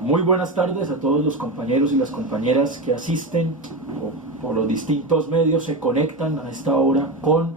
Bueno, muy buenas tardes a todos los compañeros y las compañeras que asisten o por los distintos medios se conectan a esta hora con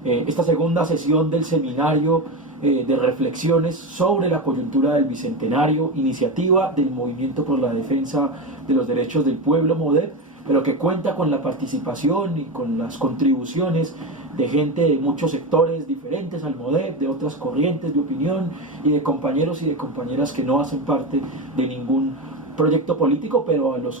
esta segunda sesión del seminario de reflexiones sobre la coyuntura del Bicentenario, iniciativa del Movimiento por la Defensa de los Derechos del Pueblo, MODEP, pero que cuenta con la participación y con las contribuciones de gente de muchos sectores diferentes al MODEP, de otras corrientes de opinión y de compañeros y de compañeras que no hacen parte de ningún proyecto político, pero a los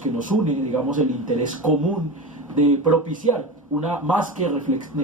que nos une, digamos, el interés común de propiciar una más que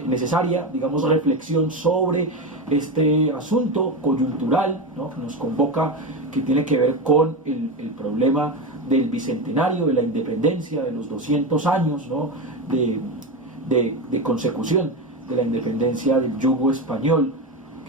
necesaria, digamos, reflexión sobre este asunto coyuntural, ¿no?, que nos convoca, que tiene que ver con el problema del Bicentenario, de la independencia, de los 200 años, ¿no?, de consecución de la independencia del yugo español,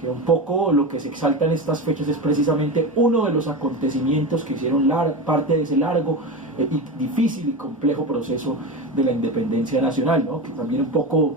que un poco lo que se exalta en estas fechas es precisamente uno de los acontecimientos que hicieron parte de ese largo y difícil y complejo proceso de la independencia nacional, ¿no?, que también un poco,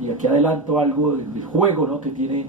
y aquí adelanto algo del juego, ¿no?, que tiene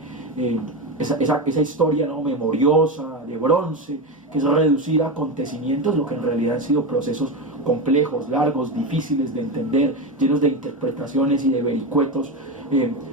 esa historia, ¿no?, memoriosa, de bronce, que es reducir a acontecimientos lo que en realidad han sido procesos complejos, largos, difíciles de entender, llenos de interpretaciones y de vericuetos,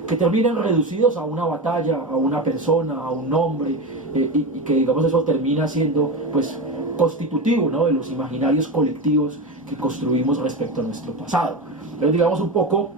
que terminan reducidos a una batalla, a una persona, a un nombre, y que, digamos, eso termina siendo, pues, constitutivo, ¿no?, de los imaginarios colectivos que construimos respecto a nuestro pasado. Entonces, digamos, un poco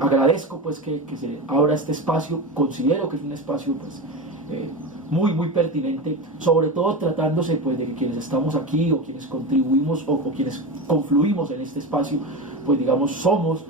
agradezco, pues, que se abra este espacio. Considero que es un espacio, pues, muy pertinente, sobre todo tratándose, pues, de que quienes estamos aquí o quienes contribuimos o quienes confluimos en este espacio, pues, digamos, somos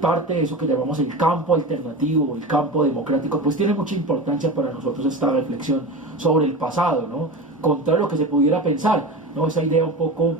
parte de eso que llamamos el campo alternativo, el campo democrático. Pues tiene mucha importancia para nosotros esta reflexión sobre el pasado, ¿no?, contra lo que se pudiera pensar, ¿no?, esa idea un poco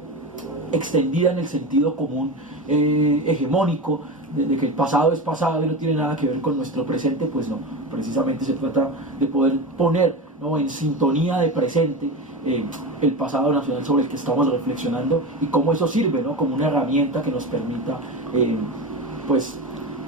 extendida en el sentido común hegemónico de que el pasado es pasado y no tiene nada que ver con nuestro presente. Pues no, precisamente se trata de poder poner, ¿no?, en sintonía de presente el pasado nacional sobre el que estamos reflexionando y cómo eso sirve, ¿no?, como una herramienta que nos permita pues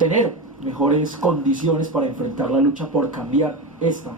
tener mejores condiciones para enfrentar la lucha por cambiar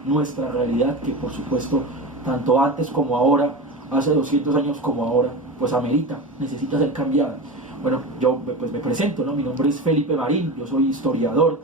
nuestra realidad, que por supuesto tanto antes como ahora, hace 200 años como ahora, pues amerita, necesita ser cambiada. Bueno, yo pues me presento, ¿no? Mi nombre es Felipe Marín, yo soy historiador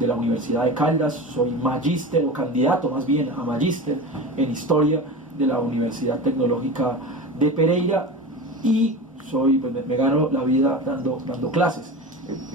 de la Universidad de Caldas, soy magíster o candidato más bien a magíster en historia de la Universidad Tecnológica de Pereira y pues me gano la vida dando clases.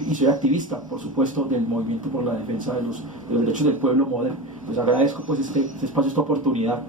Y soy activista, por supuesto, del Movimiento por la Defensa de los Derechos del Pueblo, MODEP. Pues agradezco, pues, este espacio, esta oportunidad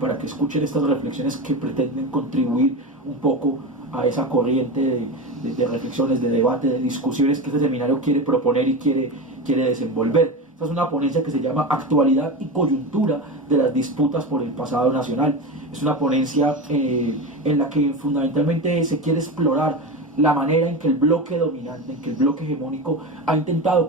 para que escuchen estas reflexiones que pretenden contribuir un poco a esa corriente de reflexiones, de debate, de discusiones que este seminario quiere proponer y quiere desenvolver. Esta es una ponencia que se llama Actualidad y Coyuntura de las disputas por el pasado nacional. Es una ponencia en la que fundamentalmente se quiere explorar la manera en que el bloque dominante, en que el bloque hegemónico ha intentado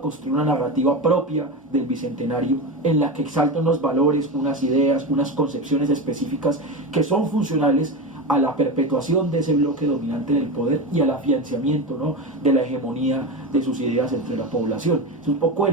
construir una narrativa propia del Bicentenario, en la que exalta unos valores, unas ideas, unas concepciones específicas que son funcionales a la perpetuación de ese bloque dominante del poder y al afianzamiento, ¿no?, de la hegemonía de sus ideas entre la población. Es un poco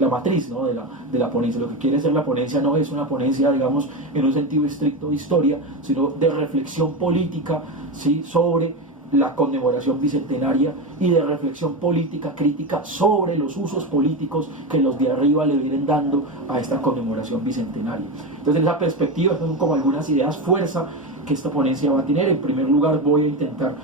la matriz, ¿no?, de la ponencia. Lo que quiere ser la ponencia no es una ponencia, digamos, en un sentido estricto de historia, sino de reflexión política, ¿sí?, sobre la conmemoración bicentenaria y de reflexión política crítica sobre los usos políticos que los de arriba le vienen dando a esta conmemoración bicentenaria. Entonces, en esa perspectiva, son como algunas ideas fuerza que esta ponencia va a tener. En primer lugar, voy a intentar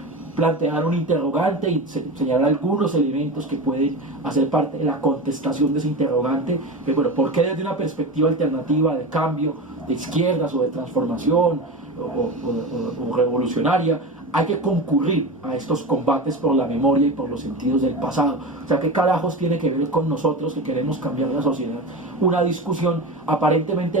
plantear un interrogante y señalar algunos elementos que pueden hacer parte de la contestación de ese interrogante, que, bueno, ¿por qué desde una perspectiva alternativa de cambio, de izquierdas o de transformación o revolucionaria hay que concurrir a estos combates por la memoria y por los sentidos del pasado? O sea, ¿qué carajos tiene que ver con nosotros que queremos cambiar la sociedad? Una discusión aparentemente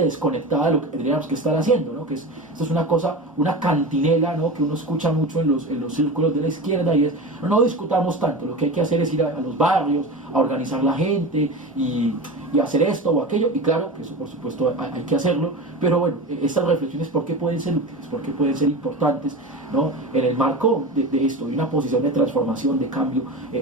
desconectada de lo que tendríamos que estar haciendo, ¿no? Esto es una cosa, una cantinela, ¿no?, que uno escucha mucho en los círculos de la izquierda, y es: no discutamos tanto, lo que hay que hacer es ir a los barrios, a organizar la gente y hacer esto o aquello. Y claro, que eso por supuesto hay que hacerlo, pero bueno, estas reflexiones, ¿por qué pueden ser útiles? ¿Por qué pueden ser importantes, ¿no?, en el marco de esto, de una posición de transformación, de cambio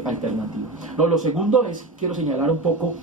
alternativo? No, lo segundo es, quiero señalar un poco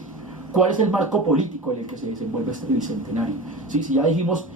cuál es el marco político en el que se desenvuelve este bicentenario. ¿Sí? Si ya dijimos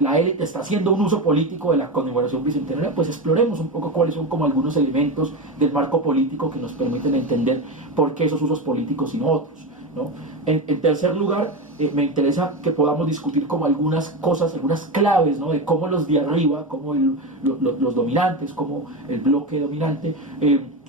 la élite está haciendo un uso político de la conmemoración bicentenaria, pues exploremos un poco cuáles son como algunos elementos del marco político que nos permiten entender por qué esos usos políticos y no otros, ¿no? En tercer lugar, me interesa que podamos discutir como algunas cosas, algunas claves, ¿no? De cómo los de arriba, como los dominantes, como el bloque dominante,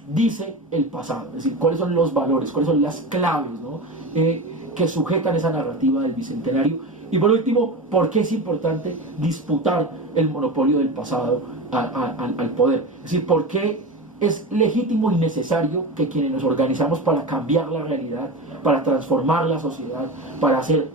dice el pasado, es decir, cuáles son los valores, cuáles son las claves, ¿no? Que sujetan esa narrativa del bicentenario. Y por último, ¿por qué es importante disputar el monopolio del pasado al poder? Es decir, ¿por qué es legítimo y necesario que quienes nos organizamos para cambiar la realidad, para transformar la sociedad, para hacer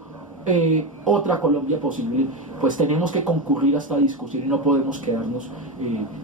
otra Colombia posible, pues tenemos que concurrir a esta discusión y no podemos quedarnos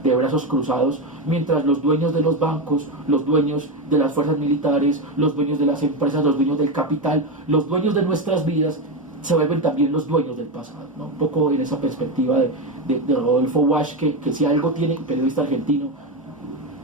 de brazos cruzados mientras los dueños de los bancos, los dueños de las fuerzas militares, los dueños de las empresas, los dueños del capital, los dueños de nuestras vidas se vuelven también los dueños del pasado, ¿no? Un poco en esa perspectiva de Rodolfo Walsh, que si algo tiene, periodista argentino,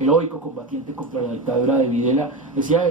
heroico combatiente contra la dictadura de Videla, decía,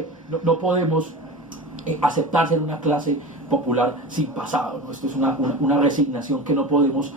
no podemos aceptar ser una clase popular sin pasado, ¿no? Esto es una resignación que no podemos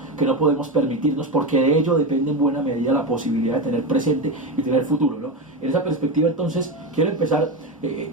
permitirnos, porque de ello depende en buena medida la posibilidad de tener presente y tener futuro, ¿no? En esa perspectiva, entonces, quiero empezar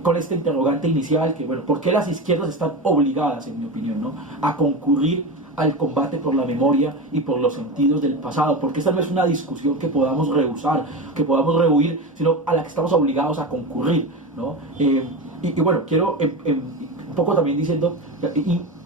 con este interrogante inicial, que, bueno, ¿por qué las izquierdas están obligadas, en mi opinión, ¿no?, a concurrir al combate por la memoria y por los sentidos del pasado? Porque esta no es una discusión que podamos rehusar, que podamos rehuir, sino a la que estamos obligados a concurrir, ¿no? Y bueno, quiero un poco también diciendo,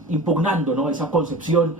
impugnando, ¿no?, esa concepción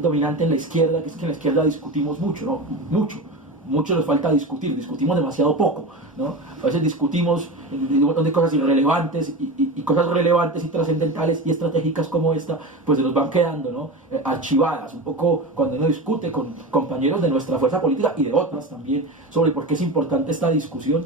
dominante en la izquierda, que es que en la izquierda discutimos mucho, ¿no? Mucho nos falta discutimos demasiado poco, ¿no? A veces discutimos de un montón de cosas irrelevantes y cosas relevantes y trascendentales y estratégicas como esta, pues se nos van quedando, ¿no?, archivadas. Un poco cuando uno discute con compañeros de nuestra fuerza política y de otras también sobre por qué es importante esta discusión,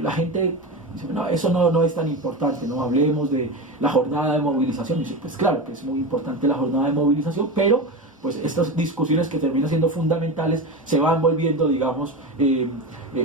la gente dice, no, eso no es tan importante, no hablemos de la jornada de movilización. Y dice, pues claro que es muy importante la jornada de movilización, pero pues estas discusiones que terminan siendo fundamentales se van volviendo, digamos,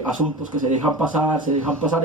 asuntos que se dejan pasar,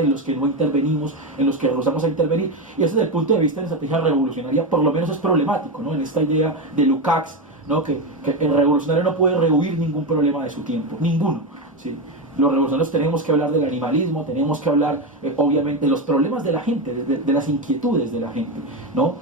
en los que no intervenimos, en los que rehusamos a intervenir. Y desde el punto de vista de la estrategia revolucionaria, por lo menos es problemático, ¿no? En esta idea de Lukács, ¿no?, que el revolucionario no puede rehuir ningún problema de su tiempo, ninguno, ¿sí? Los revolucionarios tenemos que hablar del animalismo, tenemos que hablar, obviamente, de los problemas de la gente, de las inquietudes de la gente, ¿no?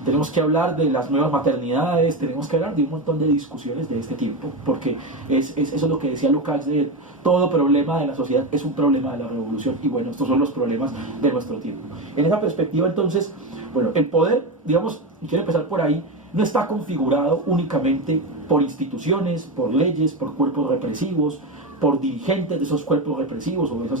Tenemos que hablar de las nuevas maternidades, tenemos que hablar de un montón de discusiones de este tipo, porque eso es lo que decía Lukács, de todo problema de la sociedad es un problema de la revolución, y bueno, estos son los problemas de nuestro tiempo. En esa perspectiva, entonces, bueno, el poder, digamos, y quiero empezar por ahí, no está configurado únicamente por instituciones, por leyes, por cuerpos represivos, por dirigentes de esos cuerpos represivos o de esas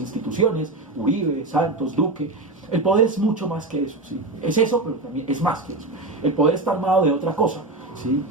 instituciones, Uribe, Santos, Duque. El poder es mucho más que eso, ¿sí? Es eso, pero también es más que eso. El poder está armado de otra cosa, ¿sí?,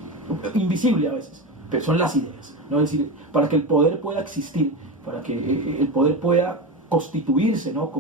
invisible a veces, pero son las ideas, ¿no? Es decir, para que el poder pueda existir, para que el poder pueda constituirse, ¿no?,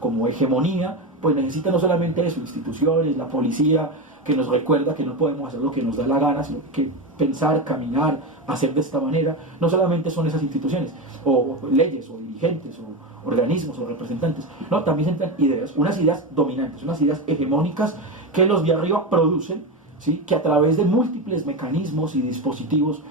como hegemonía, pues necesita no solamente eso, instituciones, la policía, que nos recuerda que no podemos hacer lo que nos da la gana, sino que pensar, caminar, hacer de esta manera. No solamente son esas instituciones, o leyes, o dirigentes, o organismos, o representantes. No, también entran ideas, unas ideas dominantes, unas ideas hegemónicas que los de arriba producen, ¿sí?, que a través de múltiples mecanismos y dispositivos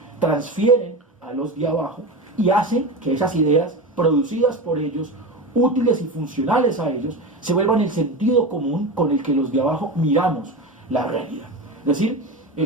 transfieren a los de abajo y hacen que esas ideas producidas por ellos, útiles y funcionales a ellos, se vuelvan el sentido común con el que los de abajo miramos la realidad. Es decir,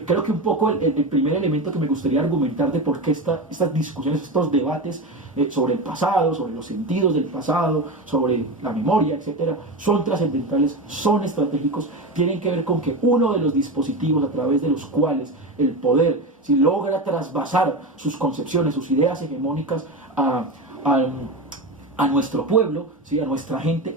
creo que un poco el primer elemento que me gustaría argumentar de por qué estas discusiones, estos debates sobre el pasado, sobre los sentidos del pasado, sobre la memoria, etcétera, son trascendentales, son estratégicos, tienen que ver con que uno de los dispositivos a través de los cuales el poder, si logra trasvasar sus concepciones, sus ideas hegemónicas a nuestro pueblo, ¿sí?, a nuestra gente,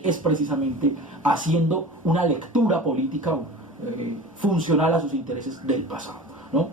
es precisamente haciendo una lectura política funcional a sus intereses del pasado, ¿no?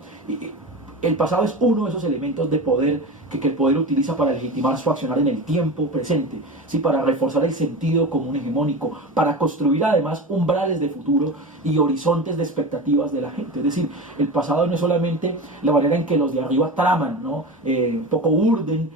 El pasado es uno de esos elementos de poder que el poder utiliza para legitimar su accionar en el tiempo presente, ¿sí?, para reforzar el sentido común hegemónico, para construir además umbrales de futuro y horizontes de expectativas de la gente. Es decir, el pasado no es solamente la manera en que los de arriba traman, ¿no?, un poco urden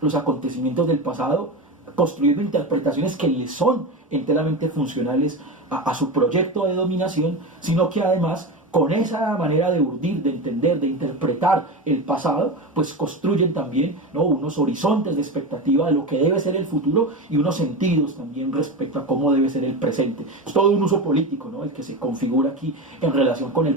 los acontecimientos del pasado, construyendo interpretaciones que les son enteramente funcionales a su proyecto de dominación, sino que además con esa manera de urdir, de entender, de interpretar el pasado, pues construyen también, ¿no?, unos horizontes de expectativa de lo que debe ser el futuro y unos sentidos también respecto a cómo debe ser el presente. Es todo un uso político, ¿no?, el que se configura aquí en relación con el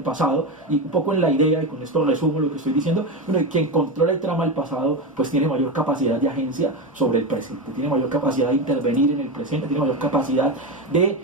pasado, y un poco en la idea, y con esto resumo lo que estoy diciendo, bueno, quien controla el trama del pasado pues tiene mayor capacidad de agencia sobre el presente, tiene mayor capacidad de intervenir en el presente, tiene mayor capacidad de,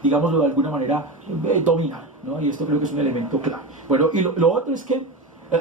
digámoslo de alguna manera, dominar, ¿no? Y esto creo que es un elemento clave. Bueno, y lo otro es que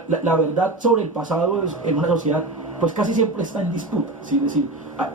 la verdad sobre el pasado en una sociedad pues casi siempre está en disputa, ¿sí? Es decir,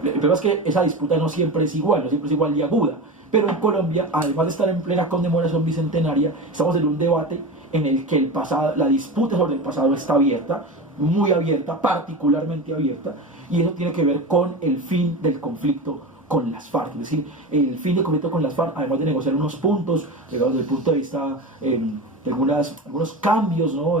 el problema es que esa disputa no siempre es igual, no siempre es igual de aguda, pero en Colombia, además de estar en plena conmemoración bicentenaria, estamos en un debate en el que el pasado, la disputa sobre el pasado está abierta, muy abierta, particularmente abierta, y eso tiene que ver con el fin del conflicto con las FARC, es decir, el fin del conflicto con las FARC, además de negociar unos puntos, digamos, desde el punto de vista de algunos cambios, ¿no?,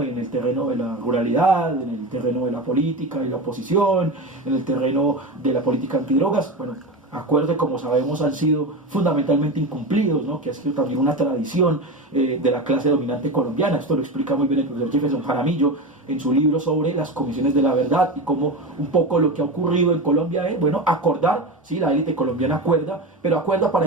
en el terreno de la ruralidad, en el terreno de la política y la oposición, en el terreno de la política antidrogas, bueno, acuerdos que, como sabemos, han sido fundamentalmente incumplidos, ¿no?, que ha sido también una tradición de la clase dominante colombiana. Esto lo explica muy bien el profesor Jefferson Jaramillo en su libro sobre las comisiones de la verdad, y cómo un poco lo que ha ocurrido en Colombia es, bueno, acordar, sí, la élite colombiana acuerda, pero acuerda para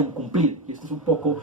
incumplir, y esto es un poco,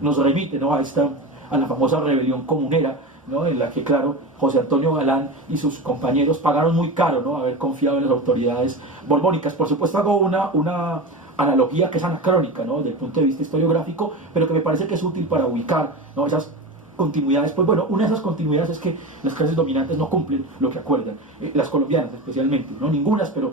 nos remite, ¿no?, a la famosa rebelión comunera, ¿no?, en la que, claro, José Antonio Galán y sus compañeros pagaron muy caro, ¿no?, haber confiado en las autoridades borbónicas. Por supuesto, hago una analogía que es anacrónica, ¿no?, desde el punto de vista historiográfico, pero que me parece que es útil para ubicar, ¿no?, esas continuidades. Pues bueno, una de esas continuidades es que las clases dominantes no cumplen lo que acuerdan, las colombianas especialmente, no ningunas, pero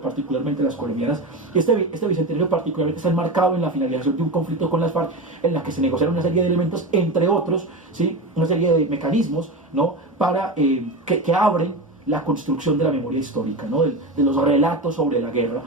particularmente las colombianas. Este bicentenario particularmente está enmarcado en la finalización de un conflicto con las FARC, en la que se negociaron una serie de elementos, entre otros, ¿sí?, una serie de mecanismos, ¿no?, para que abren la construcción de la memoria histórica, ¿no?, de los relatos sobre la guerra,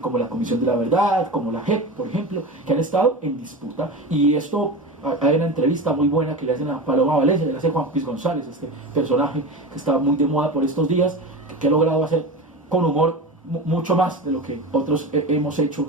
como la Comisión de la Verdad, como la JEP, por ejemplo, que han estado en disputa. Y esto, hay una entrevista muy buena que le hacen a Paloma Valencia, que le hace Juan Piz González, este personaje que está muy de moda por estos días, que ha logrado hacer con humor mucho más de lo que otros hemos hecho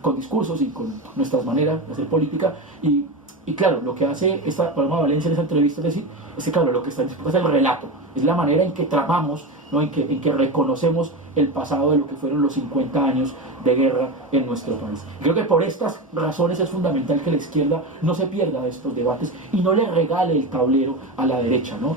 con discursos y con nuestras maneras de hacer política. Y claro, lo que hace esta Paloma Valencia en esa entrevista es decir, es que, claro, lo que está en disputa es el relato, es la manera en que tramamos, ¿no?, en que reconocemos el pasado de lo que fueron los 50 años de guerra en nuestro país. Creo que por estas razones es fundamental que la izquierda no se pierda de estos debates y no le regale el tablero a la derecha, ¿no?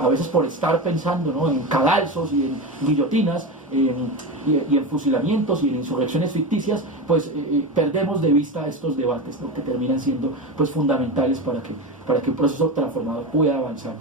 A veces por estar pensando, ¿no?, en cadalzos y en guillotinas, y en fusilamientos y en insurrecciones ficticias, pues perdemos de vista estos debates, ¿no?, que terminan siendo pues fundamentales para que un proceso transformador pueda avanzar.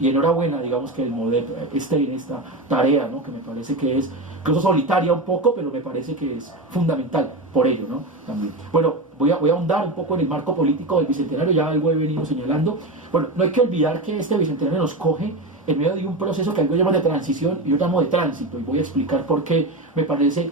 Y enhorabuena, digamos, que el MODEP esté en esta tarea, ¿no?, que me parece que es incluso solitaria un poco, pero me parece que es fundamental por ello, ¿no?, también. Bueno, voy a ahondar un poco en el marco político del Bicentenario, ya algo he venido señalando. Bueno, no hay que olvidar que este Bicentenario nos coge en medio de un proceso que algo llaman de transición y yo llamo de tránsito, y voy a explicar por qué me parece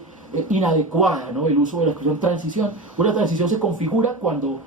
inadecuada, ¿no?, el uso de la expresión transición. Una transición se configura cuando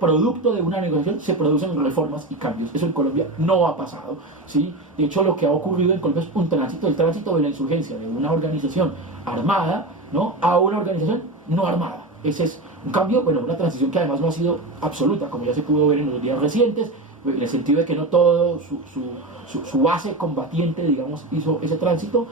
producto de una negociación se producen reformas y cambios. Eso en Colombia no ha pasado, ¿sí? De hecho, lo que ha ocurrido en Colombia es un tránsito, el tránsito de la insurgencia de una organización armada, ¿no?, a una organización no armada. Ese es un cambio, bueno, una transición que además no ha sido absoluta, como ya se pudo ver en los días recientes, en el sentido de que no todo su base combatiente, digamos, hizo ese tránsito,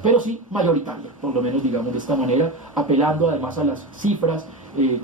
pero sí mayoritaria, por lo menos, digamos, de esta manera, apelando además a las cifras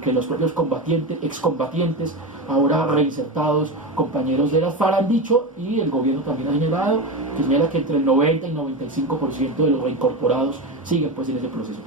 que los propios excombatientes, ahora reinsertados, compañeros de las FARC han dicho, y el gobierno también ha señalado, que señala que entre el 90 y 95% de los reincorporados siguen pues en ese proceso.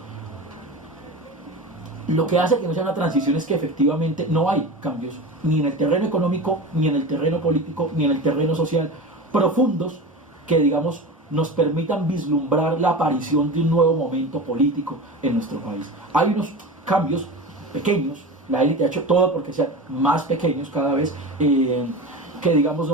Lo que hace que no sea una transición es que efectivamente no hay cambios, ni en el terreno económico, ni en el terreno político, ni en el terreno social, profundos, que, digamos, nos permitan vislumbrar la aparición de un nuevo momento político en nuestro país. Hay unos cambios pequeños, la élite ha hecho todo porque sean más pequeños cada vez, que, digamos,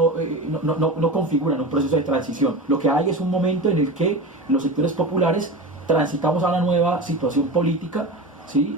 no configuran un proceso de transición. Lo que hay es un momento en el que los sectores populares transitamos a una nueva situación política, ¿sí?,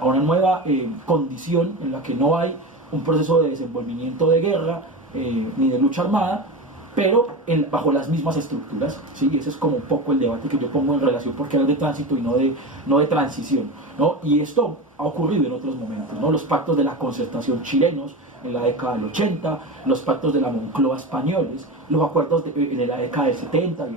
a una nueva condición en la que no hay un proceso de desenvolvimiento de guerra ni de lucha armada, pero bajo las mismas estructuras, ¿sí? Ese es como un poco el debate que yo pongo en relación porque es de tránsito y no de transición, ¿no? Y esto ha ocurrido en otros momentos, ¿no? Los pactos de la concertación chilenos, en la década del 80, los pactos de la Moncloa españoles, los acuerdos en la década del 70 y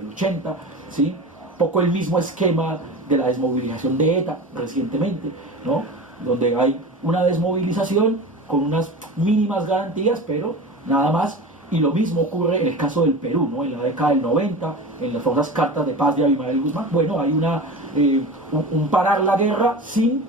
el 80, ¿sí? Poco el mismo esquema de la desmovilización de ETA recientemente, ¿no? Donde hay una desmovilización con unas mínimas garantías, pero nada más. Y lo mismo ocurre en el caso del Perú, ¿no? En la década del 90, en las famosas cartas de paz de Abimael Guzmán. Bueno, hay un parar la guerra sin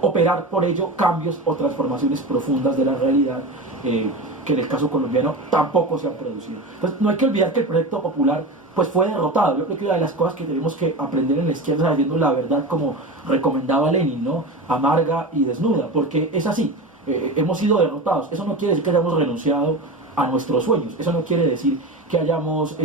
operar por ello cambios o transformaciones profundas de la realidad, que en el caso colombiano tampoco se han producido. Entonces, no hay que olvidar que el proyecto popular pues fue derrotado. Yo creo que una de las cosas que tenemos que aprender en la izquierda es haciendo la verdad, como recomendaba Lenin, ¿no? Amarga y desnuda, porque es así. Hemos sido derrotados. Eso no quiere decir que hayamos renunciado a nuestros sueños, eso no quiere decir que hayamos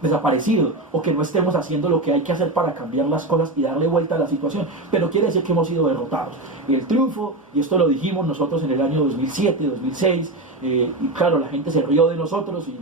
desaparecido o que no estemos haciendo lo que hay que hacer para cambiar las cosas y darle vuelta a la situación, pero quiere decir que hemos sido derrotados. El triunfo, y esto lo dijimos nosotros en el año 2007, 2006, y claro, la gente se rió de nosotros y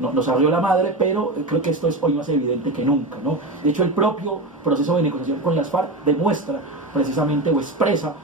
nos arrió la madre, pero creo que esto es hoy más evidente que nunca, ¿no? De hecho, el propio proceso de negociación con las FARC demuestra precisamente o expresa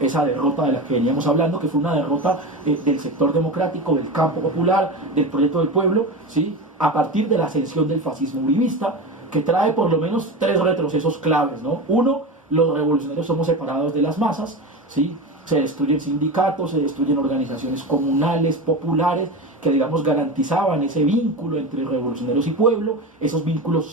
esa derrota de la que veníamos hablando, que fue una derrota del sector democrático, del campo popular, del proyecto del pueblo, ¿sí? A partir de la ascensión del fascismo uribista, que trae por lo menos 3 retrocesos claves, ¿no? Uno, los revolucionarios somos separados de las masas, ¿sí? Se destruyen sindicatos, se destruyen organizaciones comunales, populares, que digamos garantizaban ese vínculo entre revolucionarios y pueblo. Esos vínculos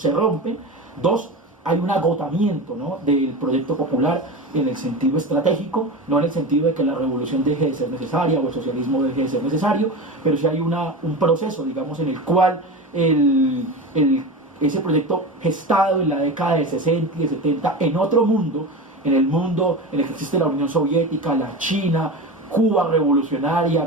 se rompen. 2, hay un agotamiento, ¿no? Del proyecto popular en el sentido estratégico, no en el sentido de que la revolución deje de ser necesaria o el socialismo deje de ser necesario, pero sí hay un proceso, digamos, en el cual ese proyecto gestado en la década de 60 y de 70 en otro mundo, en el mundo en el que existe la Unión Soviética, la China, Cuba revolucionaria,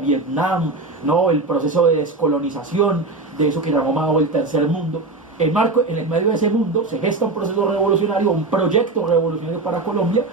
Vietnam, ¿no? El proceso de descolonización de eso que llamó Mao el tercer mundo. En el medio de ese mundo se gesta un proceso revolucionario, un proyecto revolucionario para Colombia,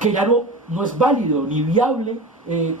que ya no es válido ni viable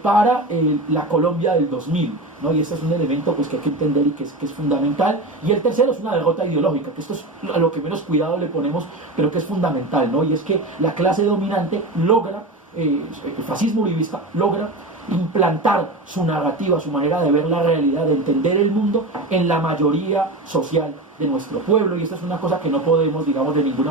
para la Colombia del 2000, ¿no? Y este es un elemento pues, que hay que entender y que es fundamental. Y el tercero es una derrota ideológica, que esto es a lo que menos cuidado le ponemos, pero que es fundamental, ¿no? Y es que la clase dominante logra, el fascismo uribista logra implantar su narrativa, su manera de ver la realidad, de entender el mundo en la mayoría social de nuestro pueblo, y esta es una cosa que no podemos, digamos, de ninguna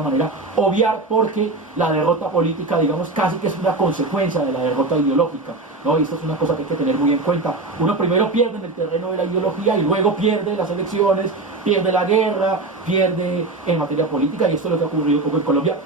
manera obviar, porque la derrota política, digamos, casi que es una consecuencia de la derrota ideológica, ¿no? Y esto es una cosa que hay que tener muy en cuenta. Uno primero pierde en el terreno de la ideología y luego pierde las elecciones, pierde la guerra, pierde en materia política, y esto es lo que ha ocurrido como en Colombia.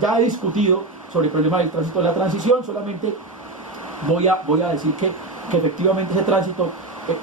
Ya he discutido sobre el problema del tránsito de la transición, solamente voy a decir que efectivamente ese tránsito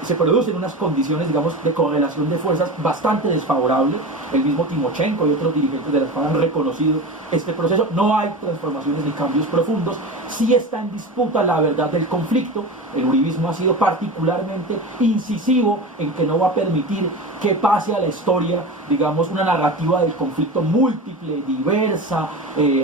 se produce en unas condiciones, digamos, de correlación de fuerzas bastante desfavorables. El mismo Timochenko y otros dirigentes de la FARC han reconocido este proceso. No hay transformaciones ni cambios profundos. Sí está en disputa la verdad del conflicto. El uribismo ha sido particularmente incisivo en que no va a permitir que pase a la historia, digamos, una narrativa del conflicto múltiple, diversa,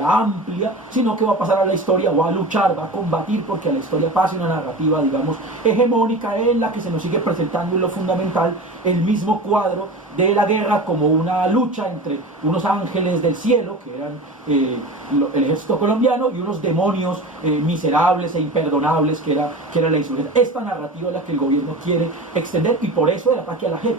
amplia, sino que va a pasar a la historia, va a luchar, va a combatir porque a la historia pase una narrativa, digamos, hegemónica, en la que se nos sigue presentando en lo fundamental el mismo cuadro de la guerra como una lucha entre unos ángeles del cielo, que eran el ejército colombiano, y unos demonios miserables e imperdonables, que era la insurgencia. Esta narrativa es la que el gobierno quiere extender, y por eso el ataque a la JEP,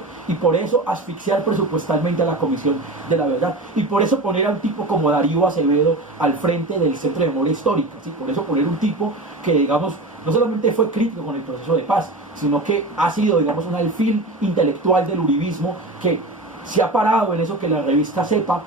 y por eso asfixiar presupuestalmente a la Comisión de la Verdad, y por eso poner a un tipo como Darío Acevedo al frente del Centro de Memoria Histórica, ¿sí? Por eso poner un tipo que, digamos, no solamente fue crítico con el proceso de paz, sino que ha sido, digamos, un alfil intelectual del uribismo, que se ha parado en eso que la revista CEPA,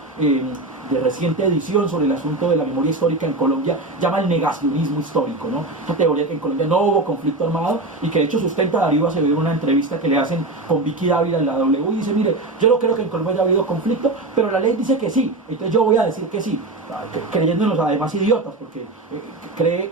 de reciente edición sobre el asunto de la memoria histórica en Colombia, llama el negacionismo histórico, ¿no? Esa teoría que en Colombia no hubo conflicto armado, y que de hecho sustenta Darío Acevedo en una entrevista que le hacen con Vicky Dávila en la W, y dice: mire, yo no creo que en Colombia haya habido conflicto, pero la ley dice que sí, entonces yo voy a decir que sí, creyéndonos además idiotas, porque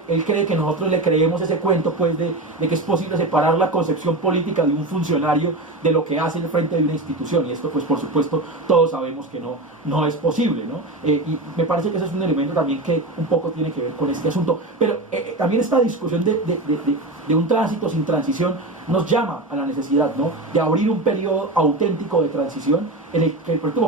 él cree que nosotros le creemos ese cuento, pues, de que es posible separar la concepción política de un funcionario de lo que hace el frente de una institución, y esto, pues, por supuesto, todos sabemos que no es posible, ¿no? Y me parece que ese es un elemento también que un poco tiene que ver con este asunto. Pero también esta discusión de un tránsito sin transición nos llama a la necesidad, ¿no?, de abrir un periodo auténtico de transición en el que el Partido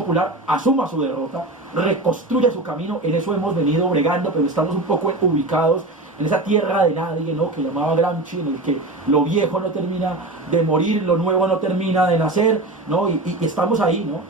Popular asuma su derrota, reconstruya su camino. En eso hemos venido bregando, pero estamos un poco ubicados en esa tierra de nadie, ¿no? Que llamaba Gramsci, en el que lo viejo no termina de morir, lo nuevo no termina de nacer, ¿no? Y estamos ahí, ¿no?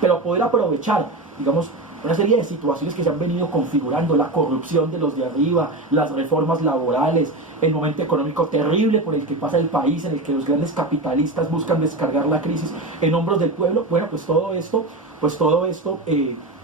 Pero poder aprovechar, digamos, una serie de situaciones que se han venido configurando, la corrupción de los de arriba, las reformas laborales, el momento económico terrible por el que pasa el país, en el que los grandes capitalistas buscan descargar la crisis en hombros del pueblo. Bueno, pues todo esto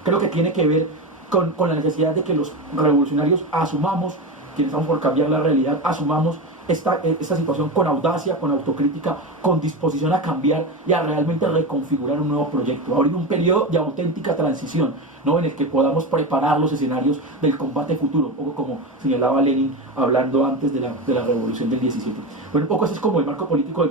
creo que tiene que ver con la necesidad de que los revolucionarios asumamos, quienes estamos por cambiar la realidad, asumamos esta situación con audacia, con autocrítica, con disposición a cambiar y a realmente reconfigurar un nuevo proyecto, abrir un periodo de auténtica transición, ¿no? En el que podamos preparar los escenarios del combate futuro, un poco como señalaba Lenin hablando antes de la revolución del 17. Bueno, un poco ese es como el marco político del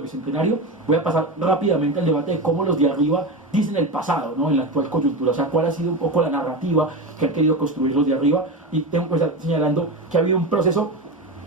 Bicentenario. Voy a pasar rápidamente al debate de cómo los de arriba dicen el pasado, ¿no? En la actual coyuntura, o sea, cuál ha sido un poco la narrativa que han querido construir los de arriba, y tengo que estar señalando que ha habido un proceso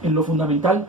en lo fundamental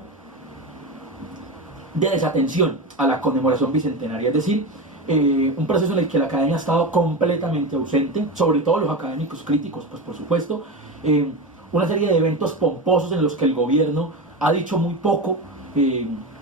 de desatención a la conmemoración bicentenaria, es decir, un proceso en el que la academia ha estado completamente ausente, sobre todo los académicos críticos, pues por supuesto, una serie de eventos pomposos en los que el gobierno ha dicho muy poco,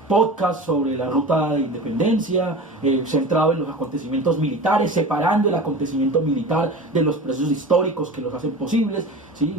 podcast sobre la ruta de independencia, centrado en los acontecimientos militares, separando el acontecimiento militar de los procesos históricos que los hacen posibles, ¿sí?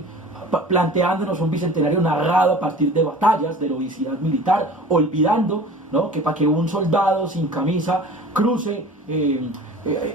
Planteándonos un bicentenario narrado a partir de batallas, de heroicidad militar, olvidando, ¿no?, que para que un soldado sin camisa cruce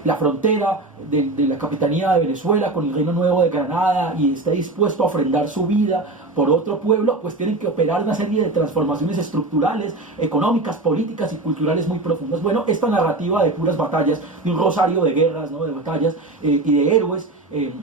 la frontera de la Capitanía de Venezuela con el Reino Nuevo de Granada y esté dispuesto a ofrendar su vida por otro pueblo, pues tienen que operar una serie de transformaciones estructurales, económicas, políticas y culturales muy profundas. Bueno, esta narrativa de puras batallas, de un rosario de guerras, ¿no?, de batallas y de héroes,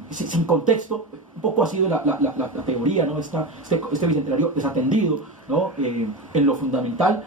sin contexto, un poco ha sido la teoría, ¿no? Este bicentenario desatendido, ¿no?, en lo fundamental,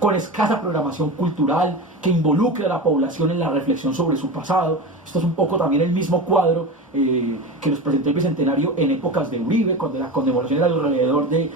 con escasa programación cultural que involucre a la población en la reflexión sobre su pasado. Esto es un poco también el mismo cuadro que nos presentó el bicentenario en épocas de Uribe, cuando la conmemoración era alrededor del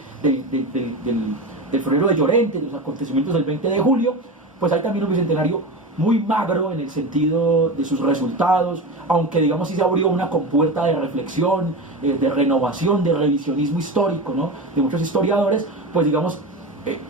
febrero de Llorente, de los acontecimientos del 20 de julio. Pues hay también un bicentenario muy magro en el sentido de sus resultados, aunque digamos sí se abrió una compuerta de reflexión, de renovación, de revisionismo histórico, ¿no?, de muchos historiadores. Pues digamos,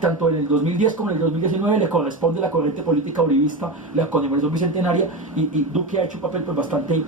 tanto en el 2010 como en el 2019 le corresponde a la corriente política uribista la conmemoración bicentenaria, y Duque ha hecho un papel pues bastante,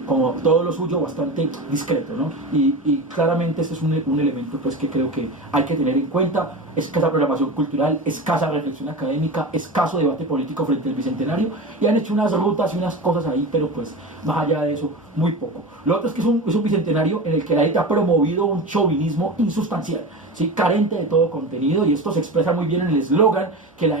como todo lo suyo, bastante discreto, ¿no? Y claramente este es un elemento pues que creo que hay que tener en cuenta. Escasa programación cultural, escasa reflexión académica, escaso debate político frente al bicentenario, y han hecho unas rutas y unas cosas ahí, pero pues más allá de eso, muy poco. Lo otro es que es un bicentenario en el que la élite ha promovido un chauvinismo insustancial, ¿sí?, carente de todo contenido, y esto se expresa muy bien en el eslogan que la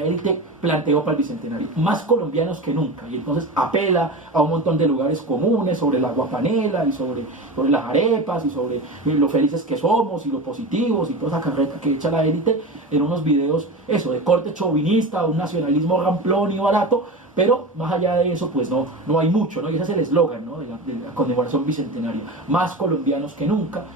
élite planteó para el bicentenario: más colombianos que nunca. Y entonces apela a un montón de lugares comunes sobre la guapanela y sobre las arepas y sobre lo felices que somos y lo positivos y toda esa carreta que echa la élite en unos videos, eso, de corte chauvinista, un nacionalismo ramplón y barato. Pero más allá de eso, pues no hay mucho, ¿no? Y ese es el eslogan, ¿no?, de la conmemoración bicentenaria: más colombianos que nunca,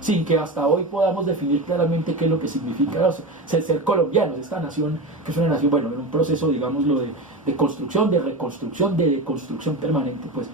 sin que hasta hoy podamos definir claramente qué es lo que significa, ¿no?, ser colombianos. Esta nación, que es una nación, bueno, en un proceso, digámoslo, de construcción, de reconstrucción, de deconstrucción permanente, pues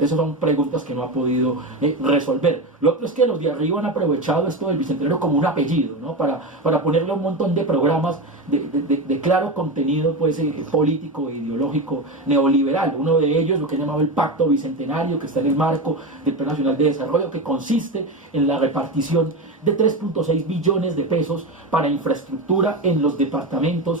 esas son preguntas que no ha podido resolver. Lo otro es que los de arriba han aprovechado esto del bicentenario como un apellido, ¿no?, para ponerle un montón de programas de claro contenido pues político e ideológico neoliberal. Uno de ellos, lo que he llamado el Pacto Bicentenario, que está en el marco del Plan Nacional de Desarrollo, que consiste en la repartición de 3.6 billones de pesos para infraestructura en los departamentos,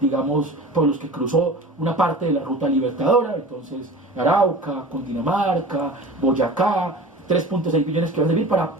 digamos, por los que cruzó una parte de la Ruta Libertadora, entonces Arauca, Cundinamarca, Boyacá, 3.6 billones que van a servir para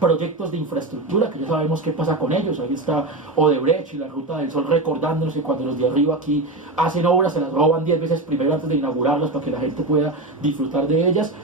proyectos de infraestructura, que ya sabemos qué pasa con ellos. Ahí está Odebrecht y la Ruta del Sol recordándonos que cuando los de arriba aquí hacen obras se las roban 10 veces primero antes de inaugurarlas para que la gente pueda disfrutar de ellas.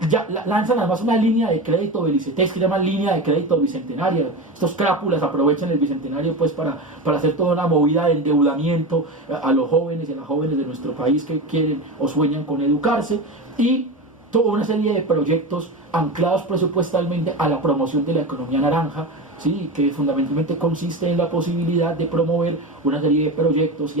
Ya lanzan además una línea de crédito Belicetex que se llama línea de crédito bicentenaria. Estos crápulas aprovechan el bicentenario pues para hacer toda una movida de endeudamiento a los jóvenes y a las jóvenes de nuestro país que quieren o sueñan con educarse, y toda una serie de proyectos anclados presupuestalmente a la promoción de la economía naranja, ¿sí?, que fundamentalmente consiste en la posibilidad de promover una serie de proyectos y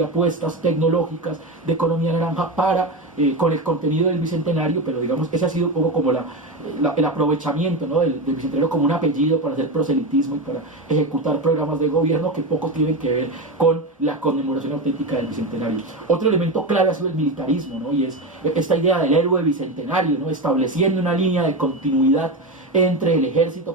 apuestas tecnológicas de economía naranja para con el contenido del Bicentenario, pero digamos, ese ha sido un poco como el aprovechamiento, ¿no?, del Bicentenario como un apellido para hacer proselitismo y para ejecutar programas de gobierno que poco tienen que ver con la conmemoración auténtica del Bicentenario. Otro elemento clave ha sido el militarismo, ¿no?, y es esta idea del héroe bicentenario, ¿no?, estableciendo una línea de continuidad entre el ejército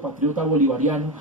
patriota bolivariano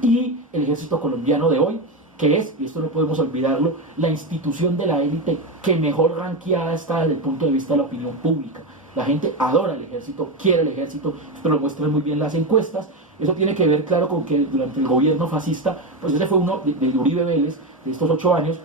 y el ejército colombiano de hoy, que es, y esto no podemos olvidarlo, la institución de la élite que mejor ranqueada está desde el punto de vista de la opinión pública. La gente adora el ejército, quiere el ejército, esto lo muestran muy bien las encuestas. Eso tiene que ver, claro, con que durante el gobierno fascista, pues ese fue uno de Uribe Vélez, de estos 8 años,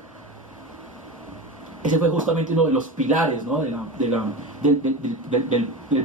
ese fue justamente uno de los pilares, ¿no?, del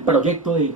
proyecto de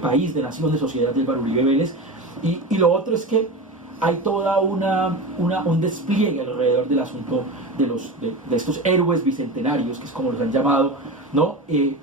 país, de nación, de sociedad del Uribe Vélez. Y lo otro es que hay toda un despliegue alrededor del asunto de estos héroes bicentenarios, que es como los han llamado, ¿no?,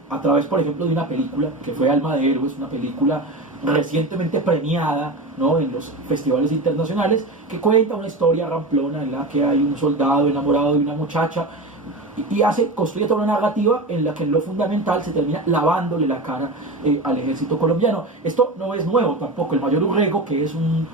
a través, por ejemplo, de una película que fue Alma de Héroes, una película recientemente premiada, ¿no?, en los festivales internacionales, que cuenta una historia ramplona en la que hay un soldado enamorado de una muchacha y construye toda una narrativa en la que en lo fundamental se termina lavándole la cara al ejército colombiano. Esto no es nuevo tampoco. El mayor Urrego, que es un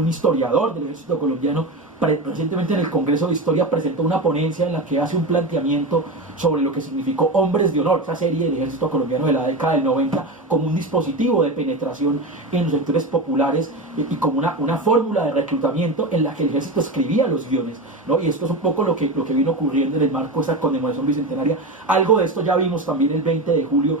historiador del ejército colombiano, recientemente en el Congreso de Historia presentó una ponencia en la que hace un planteamiento sobre lo que significó Hombres de Honor, esa serie del ejército colombiano de la década del 90, como un dispositivo de penetración en los sectores populares y como una fórmula de reclutamiento en la que el ejército escribía los guiones, ¿no? Y esto es un poco lo que vino ocurriendo en el marco de esta conmemoración bicentenaria. Algo de esto ya vimos también el 20 de julio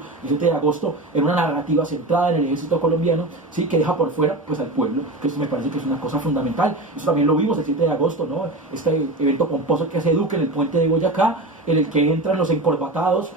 y el 7 de agosto en una narrativa centrada en el ejército colombiano, ¿sí?, que deja por fuera pues al pueblo, que eso me parece que es una cosa fundamental. Eso también lo vimos el 7 de agosto, ¿no?, este evento pomposo que hace Duque en el puente de Boyacá, en el que entran los encorbatados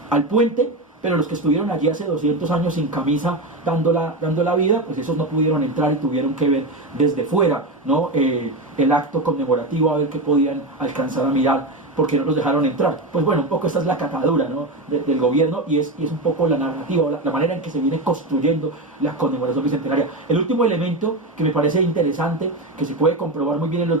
al puente, pero los que estuvieron allí hace 200 años sin camisa dando la vida, pues esos no pudieron entrar y tuvieron que ver desde fuera, ¿no?, el acto conmemorativo, a ver qué podían alcanzar a mirar, porque no los dejaron entrar. Pues bueno, un poco esta es la catadura, ¿no?, del gobierno, y es un poco la narrativa, la manera en que se viene construyendo la conmemoración bicentenaria. El último elemento que me parece interesante, que se puede comprobar muy bien en los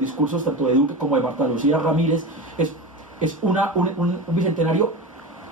discursos tanto de Duque como de Marta Lucía Ramírez, es un bicentenario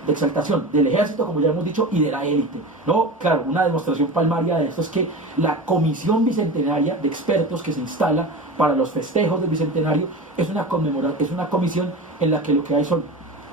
de exaltación del ejército, como ya hemos dicho, y de la élite, ¿no? Claro, una demostración palmaria de esto es que la comisión bicentenaria de expertos que se instala para los festejos del bicentenario es una comisión en la que lo que hay son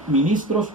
ministros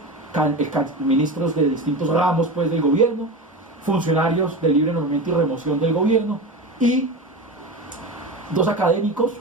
de distintos ramos, pues, del gobierno, funcionarios de libre nombramiento y remoción del gobierno, y 2 académicos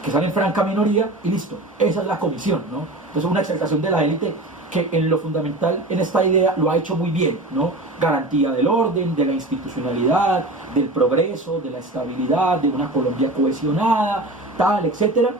que están en franca minoría, y listo. Esa es la comisión, ¿no? Entonces, una exaltación de la élite que en lo fundamental en esta idea lo ha hecho muy bien, ¿no? Garantía del orden, de la institucionalidad, del progreso, de la estabilidad, de una Colombia cohesionada, tal, etcétera.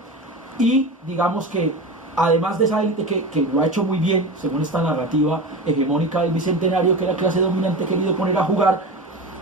Y digamos que además de esa élite que lo ha hecho muy bien, según esta narrativa hegemónica del bicentenario que la clase dominante ha querido poner a jugar,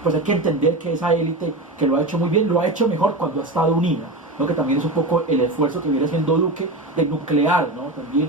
pues hay que entender que esa élite que lo ha hecho muy bien, lo ha hecho mejor cuando ha estado unida, ¿no?, que también es un poco el esfuerzo que viene haciendo Duque de nuclear, ¿no?, también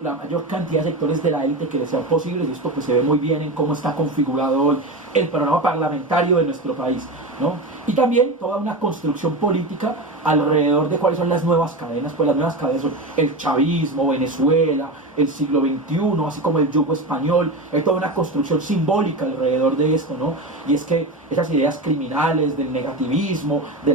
la mayor cantidad de sectores de la élite que les sean posibles, y esto pues se ve muy bien en cómo está configurado hoy el panorama parlamentario de nuestro país, ¿no? Y también toda una construcción política alrededor de cuáles son las nuevas cadenas. Pues las nuevas cadenas son el chavismo, Venezuela, el siglo XXI, así como el yugo español. Hay toda una construcción simbólica alrededor de esto, ¿no? Y es que esas ideas criminales del negativismo, de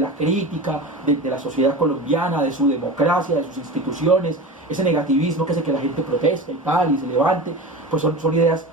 la crítica de la sociedad colombiana, de su democracia, de sus instituciones, ese negativismo que hace que la gente proteste y tal, y se levante, pues son ideas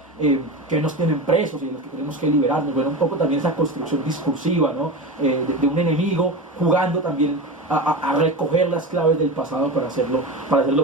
que nos tienen presos y de las que tenemos que liberarnos. Bueno, un poco también esa construcción discursiva, ¿no?, de un enemigo jugando también a recoger las claves del pasado para hacerlo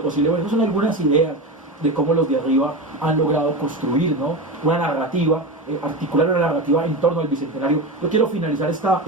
posible. Bueno, esas son algunas ideas de cómo los de arriba han logrado construir, ¿no?, una narrativa, articular una narrativa en torno al bicentenario. Yo quiero finalizar esta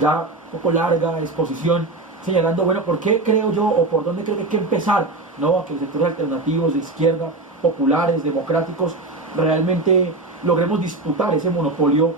ya un poco larga exposición señalando, bueno, por qué creo yo, o por dónde creo que hay que empezar, ¿no?, a que sectores alternativos de izquierda, populares, democráticos, realmente logremos disputar ese monopolio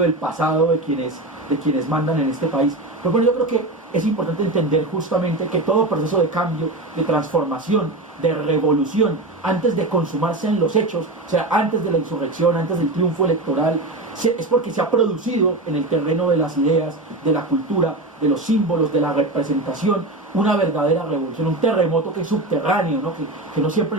del pasado de quienes mandan en este país. Pues bueno, yo creo que es importante entender justamente que todo proceso de cambio, de transformación, de revolución, antes de consumarse en los hechos, o sea, antes de la insurrección, antes del triunfo electoral, es porque se ha producido en el terreno de las ideas, de la cultura, de los símbolos, de la representación, una verdadera revolución, un terremoto que es subterráneo, ¿no? Que no siempre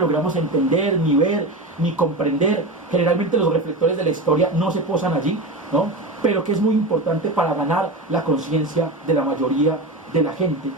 logramos entender, ni ver, ni comprender. Generalmente los reflectores de la historia no se posan allí, ¿no? Pero que es muy importante para ganar la conciencia de la mayoría de la gente.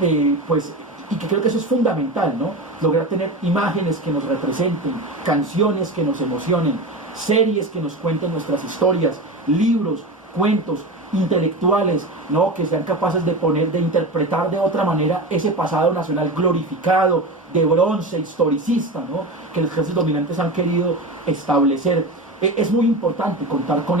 Pues, y que creo que eso es fundamental, ¿no? Lograr tener imágenes que nos representen, canciones que nos emocionen, series que nos cuenten nuestras historias, libros, cuentos, intelectuales, ¿no? Que sean capaces de interpretar de otra manera ese pasado nacional glorificado, de bronce, historicista, ¿no? Que los ejércitos dominantes han querido establecer. Es muy importante contar con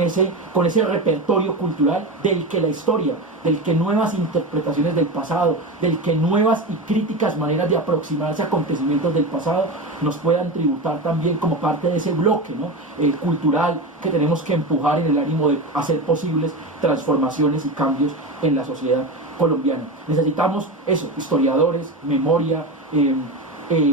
ese repertorio cultural del que la historia, del que nuevas interpretaciones del pasado, del que nuevas y críticas maneras de aproximarse a acontecimientos del pasado nos puedan tributar también como parte de ese bloque, ¿no? Cultural que tenemos que empujar en el ánimo de hacer posibles transformaciones y cambios en la sociedad colombiana. Necesitamos eso, historiadores, memoria,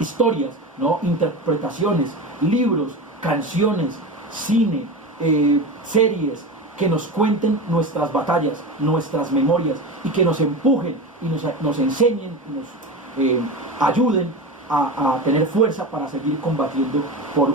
historias, ¿no? Interpretaciones, libros, canciones, cine, series que nos cuenten nuestras batallas, nuestras memorias y que nos empujen y nos enseñen, nos ayuden a tener fuerza para seguir combatiendo por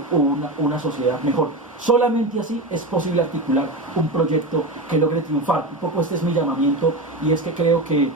una sociedad mejor. Solamente así es posible articular un proyecto que logre triunfar. Un poco este es mi llamamiento, y es que creo que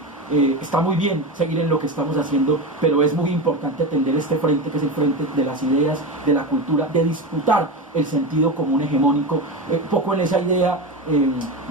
está muy bien seguir en lo que estamos haciendo, pero es muy importante atender este frente, que es el frente de las ideas, de la cultura, de disputar el sentido común hegemónico, poco en esa idea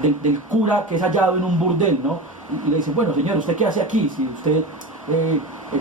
del cura que es hallado en un burdel, ¿no? Y le dicen, bueno, señor, ¿usted qué hace aquí? Si usted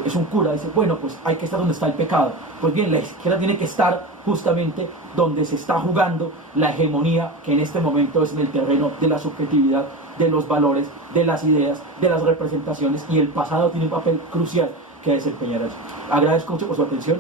es un cura, dice, bueno, pues hay que estar donde está el pecado. Pues bien, la izquierda tiene que estar justamente donde se está jugando la hegemonía, que en este momento es en el terreno de la subjetividad, de los valores, de las ideas, de las representaciones, y el pasado tiene un papel crucial que desempeñar allí. Agradezco mucho por su atención.